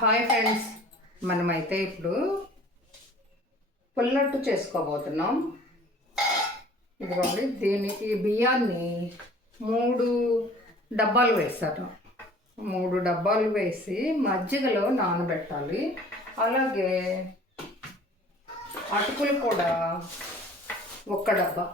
Hi friends, మనమైతే ఇప్పుడు పుల్లట్టు చేసుకోబోతున్నాం. ఇదిగోండి, దీనికి బియ్యాన్ని 3 డబ్బాలు వేసాను. 3 డబ్బాలు వేసి మజ్జిగలో నానబెట్టాలి. అలాగే అటుకులు కూడా 1 డబ్బా,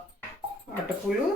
అటుకులు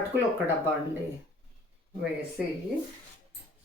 1 డబ్బా అండి వేసి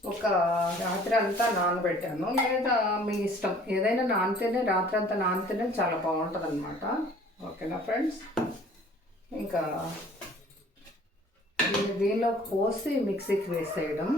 ఒక రాత్రి అంతా నానబెట్టాను. లేదా మీ ఇష్టం, ఏదైనా నానితేనే రాత్రి అంతా నానితేనే చాలా బాగుంటుంది అనమాట. ఓకేనా ఫ్రెండ్స్, ఇంకా దీనిలో పోసి మిక్సీకి వేసేయడం.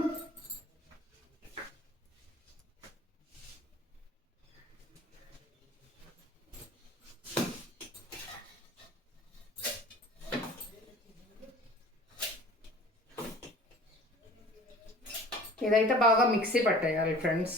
ఇదైతే బాగా మిక్సీ పట్టేయాలి ఫ్రెండ్స్.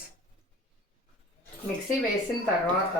మిక్సీ వేసిన తర్వాత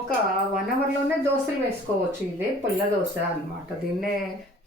ఒక 1 అవర్లోనే దోశలు వేసుకోవచ్చు. ఇదే పుల్ల దోశ అనమాట. దీన్నే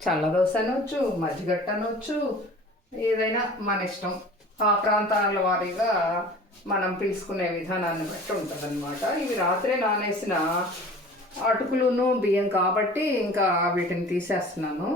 చల్ల దోశ అనొచ్చు, మజ్జిగట్ట అనొచ్చు, ఏదైనా మన ఇష్టం. ఆ ప్రాంతాల వారీగా మనం పిలుచుకునే విధానాన్ని బట్టి ఉంటుంది అనమాట. ఇవి రాత్రే నానేసిన అటుకులును బియ్యం కాబట్టి ఇంకా వీటిని తీసేస్తున్నాను.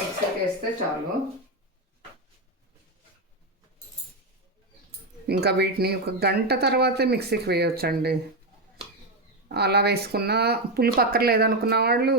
మిక్సీకి వేస్తే చాలు. ఇంకా వీటిని 1 గంట తర్వాతే మిక్సీకి వేయొచ్చండి. అలా వేసుకున్న పులుపు అక్కర్లేదనుకున్న వాళ్ళు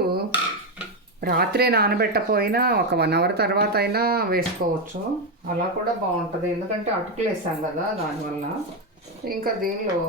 రాత్రే నానబెట్టపోయినా ఒక 1 అవర్ తర్వాత అయినా వేసుకోవచ్చు. అలా కూడా బాగుంటుంది, ఎందుకంటే అటుకులు వేసాం కదా దానివల్ల. ఇంకా దీనిలో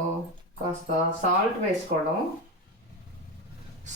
కాస్త సాల్ట్ వేసుకోవడం.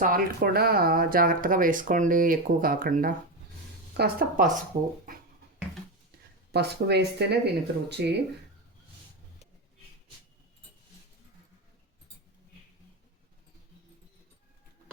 సాల్ట్ కూడా జాగ్రత్తగా వేసుకోండి, ఎక్కువ కాకుండా. కాస్త పసుపు వేస్తేనే దీనికి రుచి.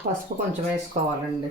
పసుపు కొంచెం వేసుకోవాలండి,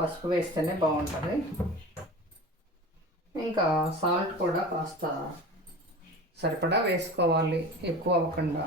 పసుపు వేస్తేనే బాగుంటుంది. ఇంకా సాల్ట్ కూడా కాస్త సరిపడా వేసుకోవాలి, ఎక్కువ అవ్వకుండా.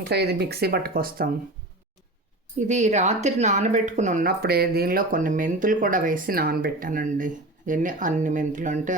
ఇంకా ఇది మిక్సీ పట్టుకొస్తాం. ఇది రాత్రి నానబెట్టుకుని ఉన్నప్పుడే దీనిలో కొన్ని మెంతులు కూడా వేసి నానబెట్టానండి. అన్ని మెంతులు అంటే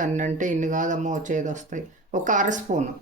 ఇన్ని కాదమ్మో, వచ్చేది వస్తాయి. ఒక 1/2 స్పూను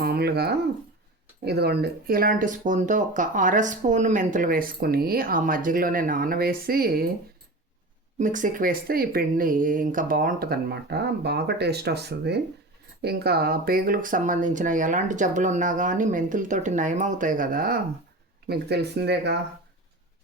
మామూలుగా. ఇదిగోండి, ఇలాంటి స్పూన్తో ఒక 1/2 స్పూను మెంతులు వేసుకుని ఆ మజ్జిగలోనే నానవేసి మిక్సీకి వేస్తే ఈ పిండి ఇంకా బాగుంటుంది అనమాట. బాగా టేస్ట్ వస్తుంది. ఇంకా పేగులకు సంబంధించిన ఎలాంటి జబ్బులు ఉన్నా కానీ మెంతులతోటి నయమవుతాయి కదా, మీకు తెలిసిందేగా.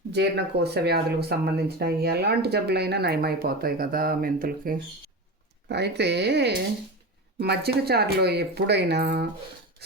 జీర్ణకోశ వ్యాధులకు సంబంధించిన ఎలాంటి జబ్బులైనా నయమైపోతాయి కదా మెంతులకి. అయితే మజ్జిగ చారులో ఎప్పుడైనా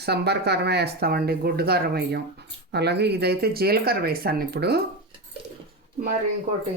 సంబార్ కారం వేస్తామండి, గుడ్డు కారం వేయం. అలాగే ఇదైతే జీలకర్ర వేసాను ఇప్పుడు. మరి ఇంకోటి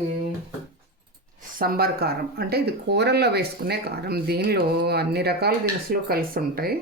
సంబార్ కారం అంటే ఇది కూరల్లో వేసుకునే కారం. దీనిలో అన్ని రకాల దినుసులు కలిసి ఉంటాయి.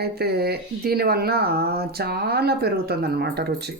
అయితే దీనివల్ల చాలా పెరుగుతుందన్నమాట రుచి.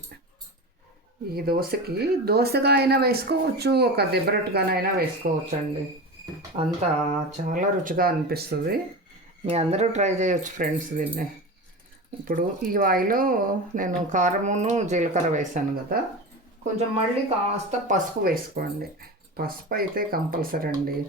ఈ దోశగా అయినా వేసుకోవచ్చు, ఒక దెబ్బరొట్టుగానైనా వేసుకోవచ్చు అండి. అంతా చాలా రుచిగా అనిపిస్తుంది. మీ అందరూ ట్రై చేయొచ్చు ఫ్రెండ్స్ దీన్ని. ఇప్పుడు ఈ వాయిలో నేను కారమును జీలకర్ర వేసాను కదా, కొంచెం మళ్ళీ కాస్త పసుపు వేసుకోండి. పసుపు అయితే కంపల్సరీ అండి.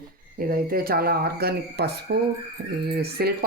ఇదైతే చాలా ఆర్గానిక్ పసుపు. ఈ శిల్ప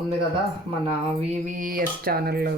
ఉంది కదా, మన వివిఎస్ ఛానల్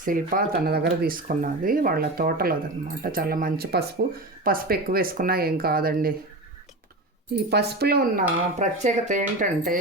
శిల్ప, తన దగ్గర తీసుకున్నది, వాళ్ళ తోటలోదనమాట. చాలా మంచి పసుపు. పసుపు ఎక్కువ వేసుకున్నా ఏం కాదండి. ఈ పసుపులో ఉన్న ప్రత్యేకత ఏంటంటే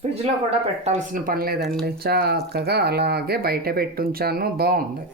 ఫ్రిడ్జ్లో కూడా పెట్టాల్సిన పని లేదండి. చక్కగా అలాగే బయట పెట్టుంచాను, బాగుంది.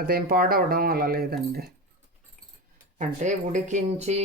అదేం పాడవడం అలా లేదండి. అంటే ఉడికించి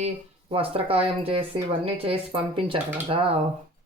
వస్త్రకాయం చేసి ఇవన్నీ చేసి పంపించారు కదా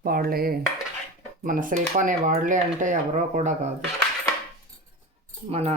వాళ్ళే, మన శిల్ప అనే వాళ్ళే. అంటే ఎవరో కూడా కాదు, మన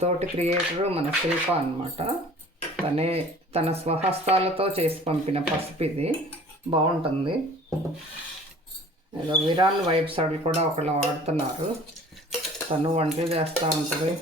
తోటి క్రియేటరు మన శిల్ప అనమాట. తన స్వహస్తాలతో చేసి పంపిన పసుపు ఇది. బాగుంటుంది. ఏదో విరాన్ వైబ్స్ వాళ్ళు కూడా ఒకళ్ళు వాడుతున్నారు. తను వంటలు చేస్తూ ఉంటుంది.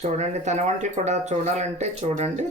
చూడండి, తన వంటలు కూడా చూడాలంటే చూడండి.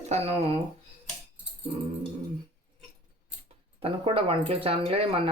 తను కూడా వంటల ఛానలే. మన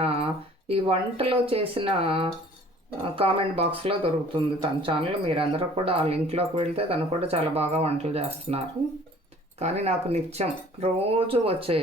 ఈ వంటలో చేసిన కామెంట్ బాక్స్లో దొరుకుతుంది తన ఛానల్. మీరందరూ కూడా ఆ లింక్లోకి వెళ్తే తను కూడా చాలా బాగా వంటలు చేస్తున్నారు. కానీ నాకు నిత్యం రోజు వచ్చే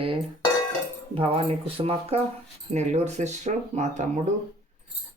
భవానీ కుసుమక్క, నెల్లూరు సిస్టర్, మా తమ్ముడు,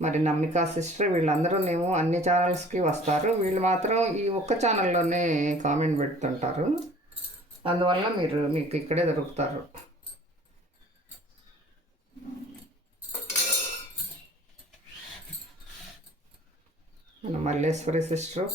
మరి నమ్మిక సిస్టర్, వీళ్ళందరూ మేము అన్ని ఛానల్స్కి వస్తారు. వీళ్ళు మాత్రం ఈ ఒక్క ఛానల్లోనే కామెంట్ పెడుతుంటారు. అందువల్ల మీకు ఇక్కడే దొరుకుతారు. మన మల్లేశ్వరి సిస్టర్,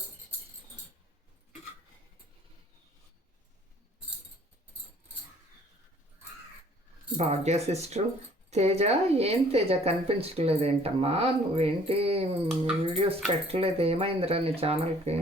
భాగ్య సిస్టర్, తేజ. ఏం తేజ కనిపించట్లేదు ఏంటమ్మా? నువ్వేంటి వీడియోస్ పెట్టలేదు? ఏమైందిరా నీ ఛానల్కి?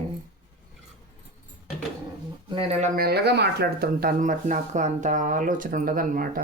నేను ఇలా మెల్లగా మాట్లాడుతుంటాను, మరి నాకు అంత ఆలోచన ఉండదన్నమాట.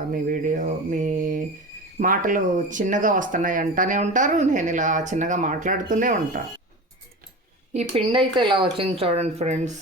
మీ మాటలు చిన్నగా వస్తున్నాయి అంటానే ఉంటారు, నేను ఇలా చిన్నగా మాట్లాడుతూనే ఉంటాను. ఈ పిండి అయితే ఇలా వచ్చింది చూడండి ఫ్రెండ్స్.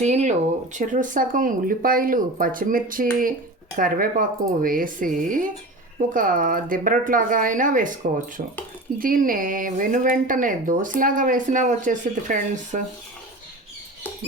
దీనిలో చెర్రు సగం ఉల్లిపాయలు, పచ్చిమిర్చి, కరివేపాకు వేసి ఒక దిబ్బరొట్లాగా అయినా వేసుకోవచ్చు. దీన్ని వెంటనే దోశలాగా వేసినా వచ్చేసింది ఫ్రెండ్స్.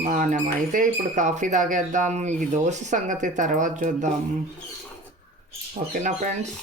మనమైతే ఇప్పుడు కాఫీ తాగేద్దాం, ఈ దోశ సంగతి తర్వాత చూద్దాం. ఓకేనా ఫ్రెండ్స్?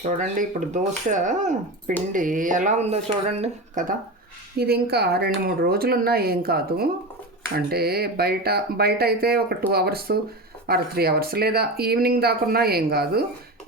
చూడండి ఇప్పుడు దోశ పిండి ఎలా ఉందో చూడండి కదా. ఇది ఇంకా 2-3 రోజులున్నా ఏం కాదు. అంటే బయట అయితే ఒక 2 అవర్స్ ఆర్ 3 అవర్స్ లేదా ఈవినింగ్ దాకున్నా ఏం కాదు.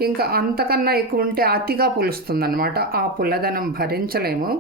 ఇంకా అంతకన్నా ఎక్కువ ఉంటే అతిగా పులుస్తుంది అనమాట. ఆ పుల్లదనం భరించలేము.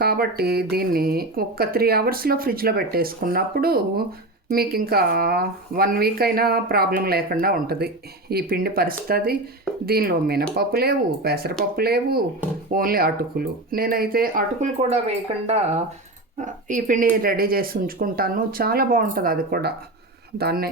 కాబట్టి దీన్ని ఒక 3 అవర్స్లో ఫ్రిడ్జ్లో పెట్టేసుకున్నప్పుడు మీకు ఇంకా 1 వీక్ అయినా ప్రాబ్లం లేకుండా ఉంటుంది ఈ పిండి పరిస్థితి. దీనిలో మినపప్పు లేవు, పెసరపప్పు లేవు, ఓన్లీ అటుకులు. నేనైతే అటుకులు కూడా వేయకుండా ఈ పిండి రెడీ చేసి ఉంచుకుంటాను. చాలా బాగుంటుంది అది కూడా. దాన్నే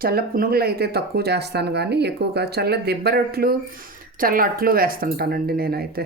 చల్ల పునుగులు అయితే తక్కువ చేస్తాను, కానీ ఎక్కువగా చల్ల దిబ్బరొట్లు, చల్ల అట్లు వేస్తుంటానండి నేనైతే.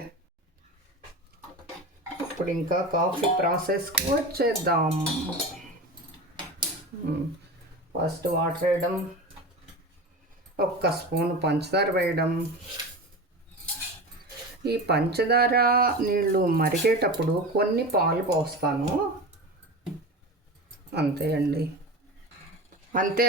ఇప్పుడు ఇంకా కాఫీ ప్రాసెస్కి వచ్చేద్దాం. ఫస్ట్ వాటర్ వేయడం, 1 స్పూను పంచదార వేయడం. ఈ పంచదార నీళ్ళు మరిగేటప్పుడు కొన్ని పాలు పోస్తాను. అంతే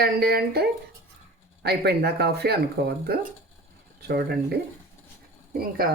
అండి అంటే అయిపోయిందా కాఫీ అనుకోవద్దు. చూడండి, ఇంకా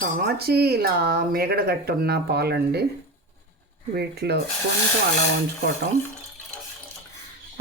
కాచి ఇలా మేగడ కట్టున్న పాలండి. వీటిలో కొంచెం అలా ఉంచుకోవటం.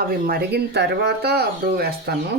అవి మరిగిన తర్వాత బ్రూ వేస్తాను.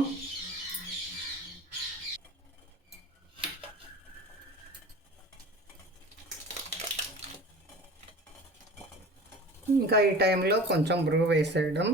ఇంకా ఈ టైంలో కొంచెం బ్రూ వేసేయడం.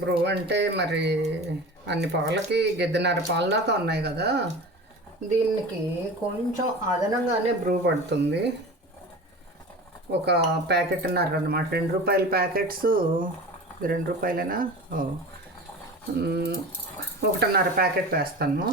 బ్రూ అంటే మరి అన్ని పాలకి 1.5 పాల దాకా ఉన్నాయి కదా, దీనికి కొంచెం అదనంగానే బ్రూ పడుతుంది. ఒక ప్యాకెట్న్నర అనమాట. 2 రూపాయల ప్యాకెట్స్, 2 రూపాయలేనా, 1.5 ప్యాకెట్ వేస్తాను.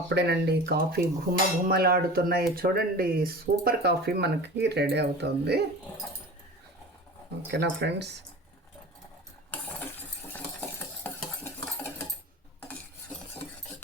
అప్పుడేనండి కాఫీ ఘుమఘుమలాడుతున్నాయి చూడండి. సూపర్ కాఫీ మనకి రెడీ అవుతుంది. ఓకేనా ఫ్రెండ్స్?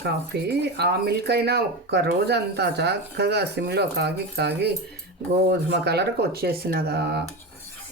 కాఫీ ఆ మిల్క్ అయినా ఒక్క రోజంతా చక్కగా సిమ్లో కాగి గోధుమ కలర్కి వచ్చేసిన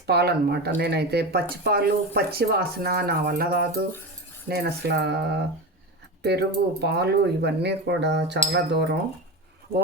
పాలన్నమాట. నేనైతే పచ్చి వాసన నా వల్ల కాదు. నేను అసలు పెరుగు, పాలు ఇవన్నీ కూడా చాలా దూరం.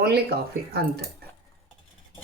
ఓన్లీ కాఫీ అంతే.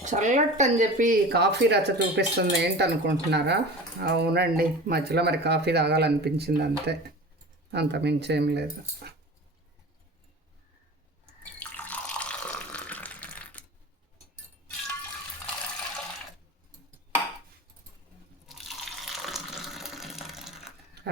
చల్లట్టు అని చెప్పి కాఫీ రచ్చ చూపిస్తుంది ఏంటనుకుంటున్నారా? అవునండి, మధ్యలో మరి కాఫీ తాగాలనిపించింది అంతే, అంత మించేం లేదు.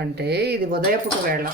అంటే ఇది ఉదయపుట వేళ.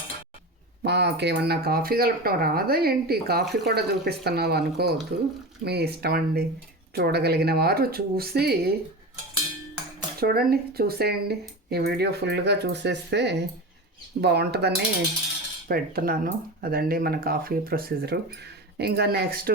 మాకేమన్నా కాఫీ కలపటం రాదా ఏంటి? కాఫీ కూడా చూపిస్తున్నావు అనుకోవద్దు, మీ ఇష్టం అండి. చూడగలిగిన వారు చూసేయండి. ఈ వీడియో ఫుల్గా చూసేస్తే బాగుంటుందని పెడుతున్నాను. అదండి మన కాఫీ ప్రొసీజరు. ఇంకా నెక్స్ట్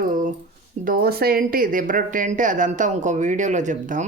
దోశ ఏంటి, దిబ్బరొట్టె ఏంటి, అదంతా ఇంకో వీడియోలో చెప్దాం.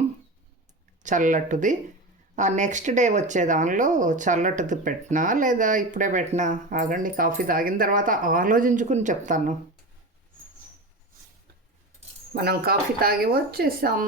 చల్లట్టుది ఆ నెక్స్ట్ డే వచ్చే దానిలో చల్లటిది పెట్టినా లేదా ఇప్పుడే పెట్టినా ఆగండి, కాఫీ తాగిన తర్వాత ఆలోచించుకుని చెప్తాను. మనం కాఫీ తాగి వచ్చేసాం.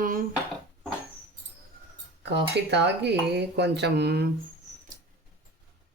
కాఫీ తాగి కొంచెం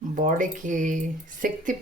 బాడీకి శక్తి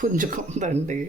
పుంజుకుందండి.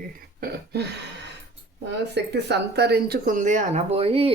శక్తి సంతరించుకుంది అనబోయి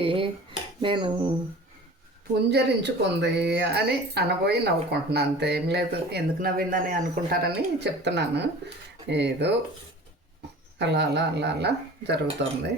నేను పుంజరించుకుంది అని అనబోయి నవ్వుకుంటున్నాను. అంతే, ఏం లేదు. ఎందుకు నవ్విందని అనుకుంటారని చెప్తున్నాను. ఏదో అలా అలా అలా అలా జరుగుతుంది.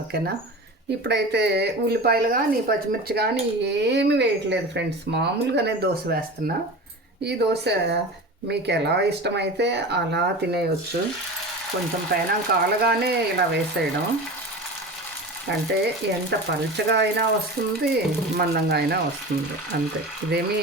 ఓకేనా. ఇప్పుడైతే ఉల్లిపాయలు కానీ పచ్చిమిర్చి కానీ ఏమి వేయట్లేదు ఫ్రెండ్స్. మామూలుగానే దోశ వేస్తున్నా. ఈ దోశ మీకు ఎలా ఇష్టమైతే అలా తినేయచ్చు. కొంచెం పైన కాలగానే ఇలా వేసేయడం అంటే ఎంత పలుచగా అయినా వస్తుంది, మందంగా అయినా వస్తుంది. అంతే. ఇదేమీ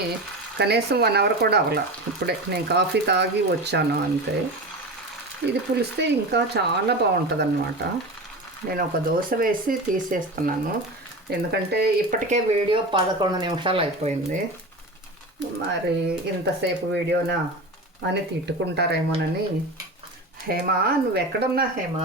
కనీసం 1 అవర్ కూడా అవ్వాల. ఇప్పుడే నేను కాఫీ తాగి వచ్చాను అంతే. ఇది పులిస్తే ఇంకా చాలా బాగుంటుంది అన్నమాట. నేను ఒక దోశ వేసి తీసేస్తున్నాను, ఎందుకంటే ఇప్పటికే వీడియో 11 నిమిషాలు అయిపోయింది. మరి ఇంతసేపు వీడియోనా అని తిట్టుకుంటారేమోనని. హేమ, నువ్వెక్కడున్నా హేమ?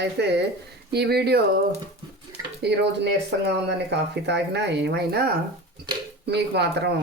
అయితే ఈ వీడియో ఈరోజు నీరసంగా ఉందని కాఫీ తాగినా ఏమైనా మీకు మాత్రం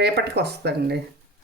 రేపటికి వస్తుందండి.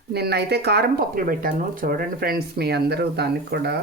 నిన్నైతే కారం పప్పులు పెట్టాను చూడండి ఫ్రెండ్స్. మీ అందరూ దానికి కూడా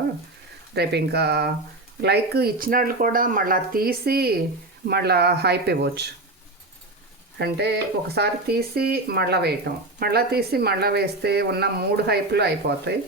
రేపు ఇంకా లైక్ ఇచ్చిన వాళ్ళు కూడా మళ్ళీ తీసి మళ్ళీ హైప్ ఇవ్వచ్చు. అంటే ఒకసారి తీసి మళ్ళీ వేయటం, మళ్ళీ తీసి మళ్ళీ వేస్తే ఉన్న 3 హైప్లు అయిపోతాయి.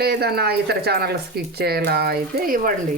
లేదా నా ఇతర ఛానల్స్కి ఇచ్చేలా అయితే ఇవ్వండి.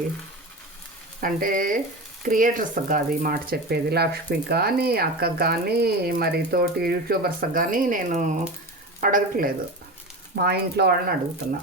అంటే క్రియేటర్స్ కాదు ఈ మాట చెప్పేది, లక్ష్మికి కానీ అక్కకి కానీ మరి తోటి యూట్యూబర్స్కి కానీ నేను అడగట్లేదు, మా ఇంట్లో వాళ్ళని అడుగుతున్నా.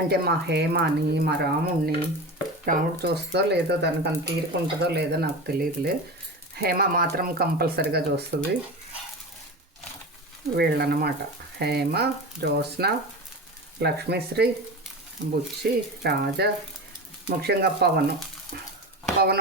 అంటే మా హేమాని, మా రాముడు చూస్తుందో లేదో, దానికి అంత తీరుకుంటుందో లేదో నాకు తెలియదులే. హేమ మాత్రం కంపల్సరిగా చూస్తుంది. వీళ్ళనమాట హేమ, జ్యోత్స్న, లక్ష్మీశ్రీ, బుచ్చి, రాజా, ముఖ్యంగా పవన్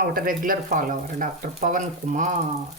ఒకటి regular follower, doctor Pavan Kumar.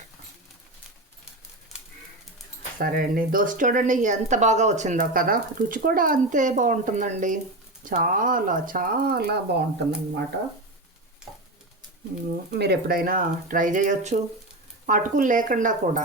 సరే అండి, దోశ చూడండి ఎంత బాగా వచ్చిందో కదా. రుచి కూడా అంతే బాగుంటుందండి, చాలా చాలా బాగుంటుందన్నమాట. మీరు ఎప్పుడైనా ట్రై చేయొచ్చు. అటుకులు లేకుండా కూడా,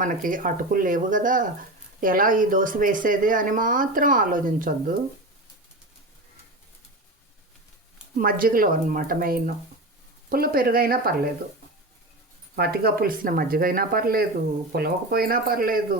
మనకి అటుకులు లేవు కదా, ఎలా ఈ దోశ వేసేది అని మాత్రం ఆలోచించొద్దు. మజ్జిగలో అన్నమాట మెయిన్. పెరుగైనా పర్లేదు, వాటిగా పులిసిన మజ్జిగైనా పర్లేదు, పులవకపోయినా పర్లేదు.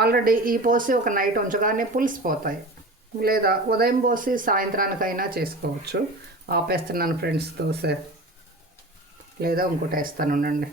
ఆల్రెడీ ఈ పోసి ఒక నైట్ ఉంచగానే పులిసిపోతాయి. లేదా ఉదయం పోసి సాయంత్రానికైనా చేసుకోవచ్చు. ఆపేస్తున్నాను ఫ్రెండ్స్ దోశ, లేదా ఇంకోటి వేస్తాను ఉండండి.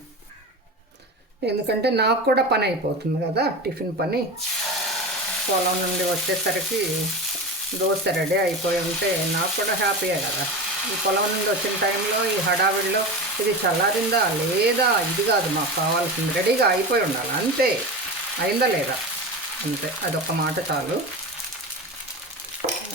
ఎందుకంటే నాకు కూడా పని అయిపోతుంది కదా, టిఫిన్ పని. పొలం నుండి వచ్చేసరికి దోశ రెడీ అయిపోయి ఉంటే నాకు కూడా హ్యాపీయే కదా. ఈ పొలం నుండి వచ్చిన టైంలో ఈ హడావిడిలో ఇది చల్లారిందా లేదా ఇది కాదు మాకు కావాల్సింది, రెడీగా అయిపోయి ఉండాలి అంతే. అయిందా లేదా అంతే, అదొక మాట చాలు.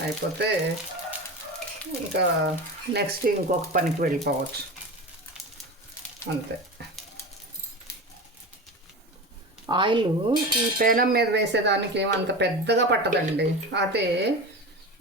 అయిపోతే ఇంకా నెక్స్ట్ ఇంకొక పనికి వెళ్ళిపోవచ్చు అంతే. ఆయిల్ ఈ పేనం మీద వేసేదానికి ఏమంత పెద్దగా పట్టదండి. అయితే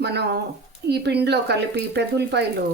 మనం ఈ పిండిలో కలిపి పెద్దుల్లిపాయలు,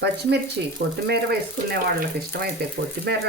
పచ్చిమిర్చి, కొత్తిమీర వేసుకునే వాళ్ళకి ఇష్టమైతే కొత్తిమీర,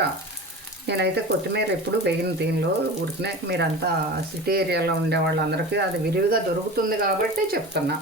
నేనైతే కొత్తిమీర ఎప్పుడు వేయను దీనిలో. ఊరికనే మీరంతా సిటీ ఏరియాలో ఉండే వాళ్ళందరికీ అది విరివిగా దొరుకుతుంది కాబట్టి చెప్తున్నా.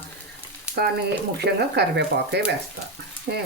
కానీ ముఖ్యంగా కరివేపాకే వేస్తా.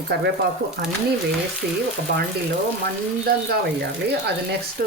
కరివేపాకు అన్నీ వేసి ఒక బాండీలో మందంగా వేయాలి. అది నెక్స్ట్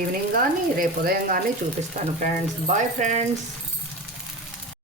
ఈవినింగ్ కానీ రేపు ఉదయం కానీ చూపిస్తాను ఫ్రెండ్స్. Bye friends.